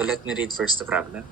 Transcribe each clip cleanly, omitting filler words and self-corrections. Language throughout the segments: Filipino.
So let me read first the problem.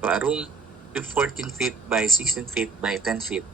So a room with 14 feet by 16 feet by 10 feet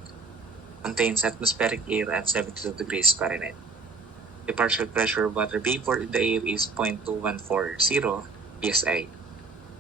contains atmospheric air at 72 degrees Fahrenheit. The partial pressure of water vapor in the air is 0.2140 psi.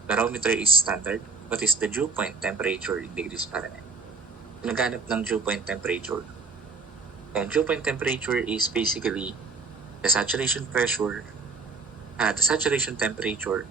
Barometer is standard. What is the dew point temperature in degrees Fahrenheit? Naghanap ng dew point temperature. And dew point temperature is basically the saturation pressure, the saturation temperature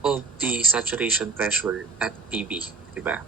of the saturation pressure at PB, diba?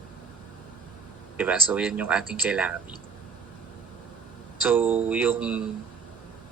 Diba? So, yan yung ating kailangan dito. So, yung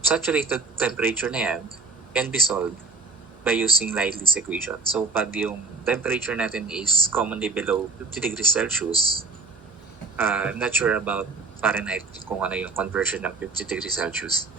saturated temperature na yan can be solved by using Lively's equation. So, pag yung temperature natin is commonly below 50 degrees Celsius, I'm not sure about Fahrenheit kung ano yung conversion ng 50 degrees Celsius.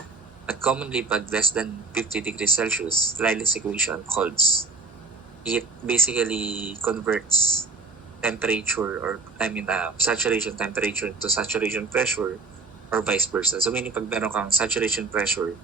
But commonly, pag less than 50 degrees Celsius, Lively's equation holds. It basically converts temperature or saturation temperature to saturation pressure or vice versa. So meaning pag meron kang saturation pressure,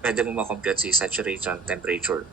pwede mo makompute si saturation temperature.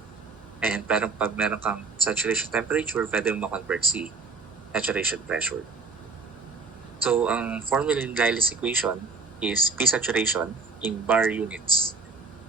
And pero pag meron kang saturation temperature, pwede mo makonvert si saturation pressure. So ang formula in Lively's equation is P saturation in bar units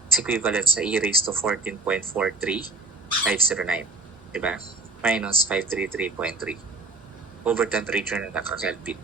is equivalent sa e raised to 14.43509. Diba? Minus 533.3 over temperature na naka-Kelvin.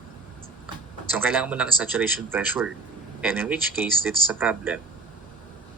So, kailangan mo ng saturation pressure. And in which case, dito sa problem,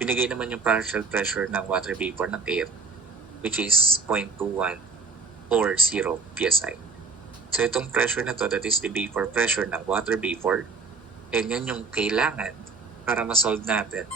binigay naman yung partial pressure ng water vapor ng air, which is 0.2140 psi. So, itong pressure na to, that is the vapor pressure ng water vapor, and yan yung kailangan para ma-solve natin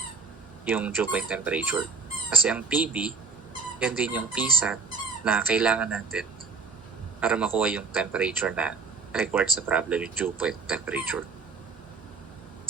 yung dew point temperature. Kasi ang PV, yan din yung PSAT na kailangan natin para makuha yung temperature na required sa problem, yung dew point temperature.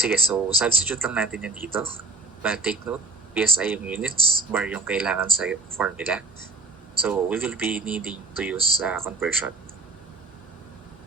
Sige, so substitute lang natin yan dito. But take note, PSI yung units, bar yung kailangan sa formula. So we will be needing to use conversion.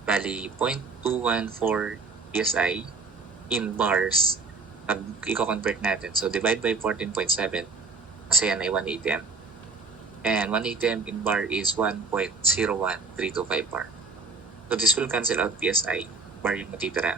Bali, 0.214 PSI in bars pag i-convert natin. So divide by 14.7 kasi yan ay 1 atm. And 1 atm in bar is 1.01325 bar. So this will cancel out PSI, bar yung matitira.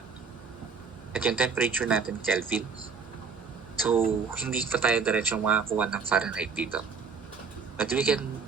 At yung temperature natin, Kelvin. So, hindi pa tayo diretsong makakuha ng Fahrenheit dito. But we can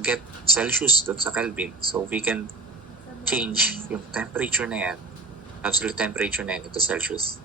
get Celsius doon sa Kelvin. So, we can change yung temperature na yan, absolute temperature na yan into Celsius,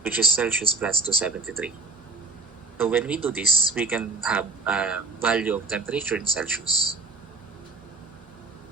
which is Celsius plus 273. So when we do this, we can have a value of temperature in Celsius.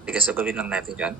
Sige, so gawin lang natin yan.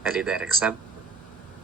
Bali direct sub.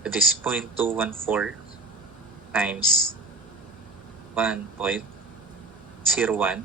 That is 0.214 times 1.01325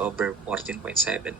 over 14.7.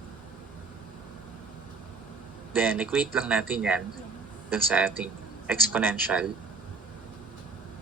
Then, equate lang natin yan dun sa ating exponential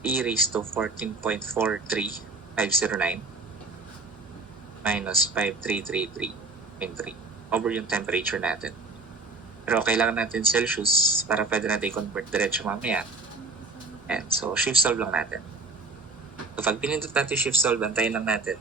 e raised to 14.43 509 minus 5333.3 over yung temperature natin. Pero kailangan natin Celsius para pwede natin i-convert diretso mamaya. And so, shift solve lang natin. So, pag pinindot natin shift solve, antayin lang natin,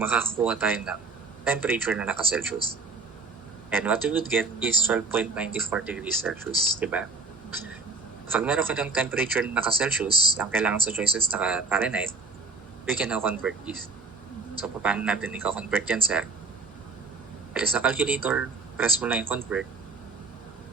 makakakuha tayo ng temperature na naka-Celsius. And what we would get is 12.94 degrees Celsius, diba? Pag meron ka ng temperature na naka-Celsius, ang kailangan sa choices naka-Fahrenheit, we can now convert this. So, paano natin i-convert yan, sir? Kasi sa calculator, press mo lang yung convert.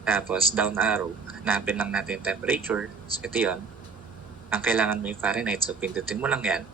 Tapos, down arrow, hanapin lang natin yung temperature. So, ito yun. Ang kailangan mo yung Fahrenheit. So, pindutin mo lang yan.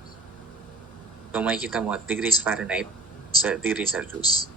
So, makikita mo at degrees Fahrenheit sa degrees Celsius.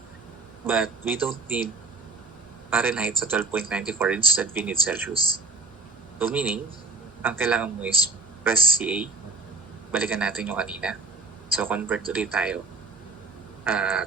But, we don't need Fahrenheit sa 12.94. Instead, we need Celsius. So, meaning, ang kailangan mo is press CA. Balikan natin yung kanina. So, convert ulit tayo.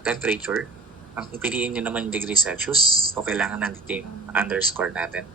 Temperature. Ang piliin nyo naman yung degree Celsius. So, kailangan nandito yung underscore natin.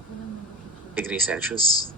Degree Celsius.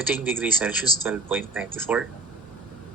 Ito yung degree Celsius, 12.94.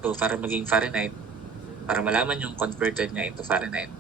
So, para maging Fahrenheit, para malaman yung converted niya into Fahrenheit,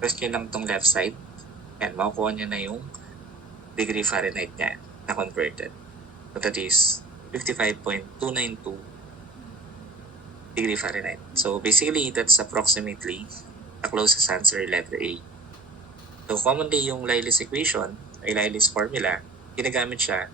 press nyo lang itong left side. And makukuha nyo na yung degree Fahrenheit niya na converted. So, that is 55.292 degree Fahrenheit. So basically, that's approximately the closest answer, letter A. So commonly yung Lilis equation, ay Lilis formula, ginagamit siya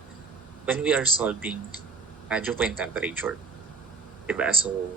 when we are solving dew point temperature. Diba? So,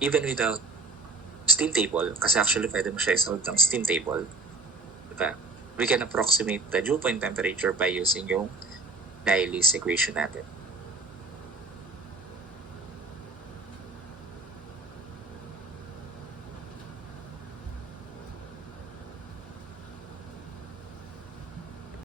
even without steam table, kasi actually pwede mo siya isolve ng steam table, diba? We can approximate the dew point temperature by using yung Lilis equation natin.